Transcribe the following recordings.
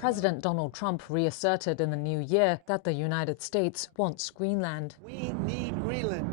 President Donald Trump reasserted in the new year that the United States wants Greenland. We need Greenland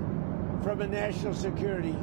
from a national security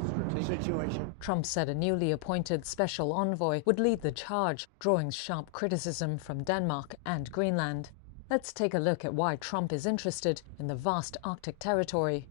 situation. Trump said a newly appointed special envoy would lead the charge, drawing sharp criticism from Denmark and Greenland. Let's take a look at why Trump is interested in the vast Arctic territory.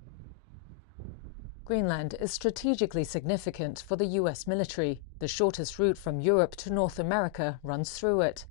Greenland is strategically significant for the US military. The shortest route from Europe to North America runs through it.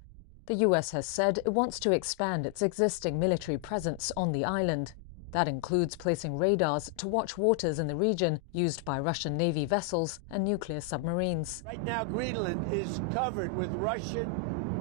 The US has said it wants to expand its existing military presence on the island. That includes placing radars to watch waters in the region used by Russian Navy vessels and nuclear submarines. Right now, Greenland is covered with Russian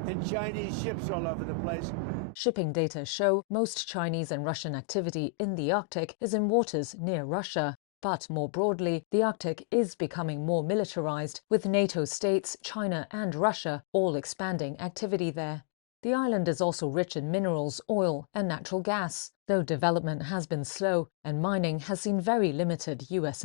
and Chinese ships all over the place. Shipping data show most Chinese and Russian activity in the Arctic is in waters near Russia. But more broadly, the Arctic is becoming more militarized, with NATO states, China and Russia all expanding activity there. The island is also rich in minerals, oil and natural gas, though development has been slow and mining has seen very limited US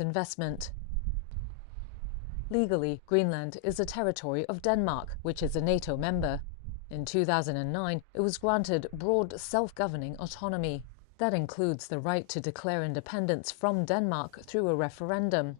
investment. Legally, Greenland is a territory of Denmark, which is a NATO member. In 2009, it was granted broad self-governing autonomy. That includes the right to declare independence from Denmark through a referendum.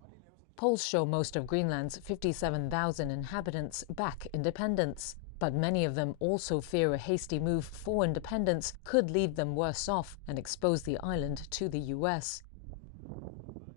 Polls show most of Greenland's 57,000 inhabitants back independence, but many of them also fear a hasty move for independence could leave them worse off and expose the island to the US.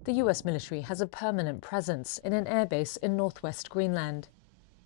The US military has a permanent presence in an airbase in northwest Greenland.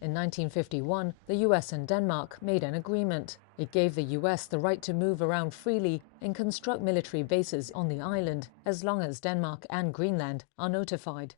In 1951, the US and Denmark made an agreement. It gave the US the right to move around freely and construct military bases on the island as long as Denmark and Greenland are notified.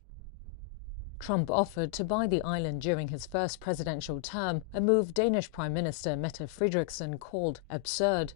Trump offered to buy the island during his first presidential term, a move Danish Prime Minister Mette Frederiksen called absurd.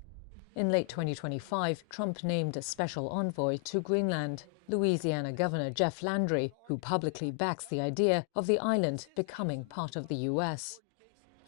In late 2025, Trump named a special envoy to Greenland, Louisiana Governor Jeff Landry, who publicly backs the idea of the island becoming part of the US.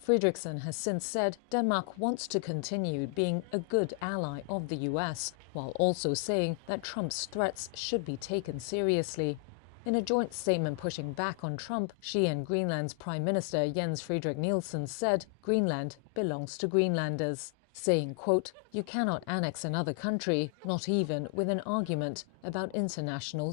Frederiksen has since said Denmark wants to continue being a good ally of the US, while also saying that Trump's threats should be taken seriously. In a joint statement pushing back on Trump, she and Greenland's Prime Minister Jens Frederik Nielsen said Greenland belongs to Greenlanders, saying, quote, "You cannot annex another country, not even with an argument about international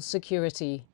security."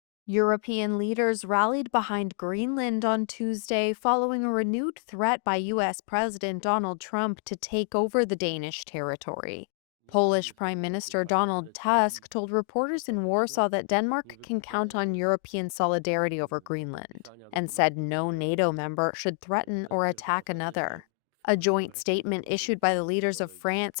European leaders rallied behind Greenland on Tuesday following a renewed threat by U.S. President Donald Trump to take over the Danish territory. Polish Prime Minister Donald Tusk told reporters in Warsaw that Denmark can count on European solidarity over Greenland, and said no NATO member should threaten or attack another. A joint statement issued by the leaders of France,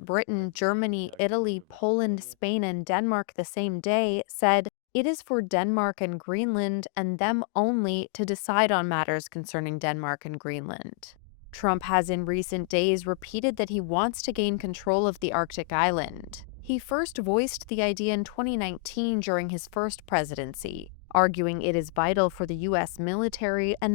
Britain, Germany, Italy, Poland, Spain, and Denmark the same day said, "It is for Denmark and Greenland and them only to decide on matters concerning Denmark and Greenland." Trump has in recent days repeated that he wants to gain control of the Arctic island. He first voiced the idea in 2019 during his first presidency, arguing it is vital for the U.S. military and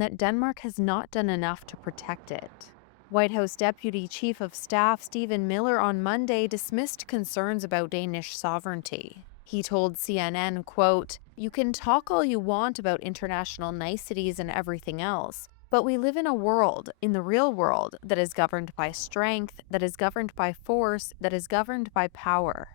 that Denmark has not done enough to protect it. White House Deputy Chief of Staff Stephen Miller on Monday dismissed concerns about Danish sovereignty. He told CNN, quote, "You can talk all you want about international niceties and everything else, but we live in a world, in the real world, that is governed by strength, that is governed by force, that is governed by power."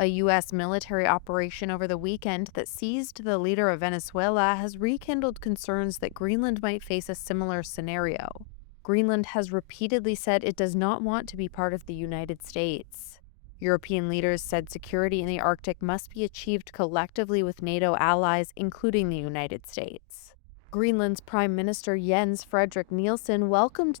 A U.S. military operation over the weekend that seized the leader of Venezuela has rekindled concerns that Greenland might face a similar scenario. Greenland has repeatedly said it does not want to be part of the United States. European leaders said security in the Arctic must be achieved collectively with NATO allies, including the United States. Greenland's Prime Minister Jens Frederik Nielsen welcomed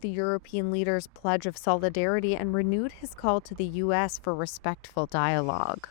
the European leaders' pledge of solidarity and renewed his call to the U.S. for respectful dialogue.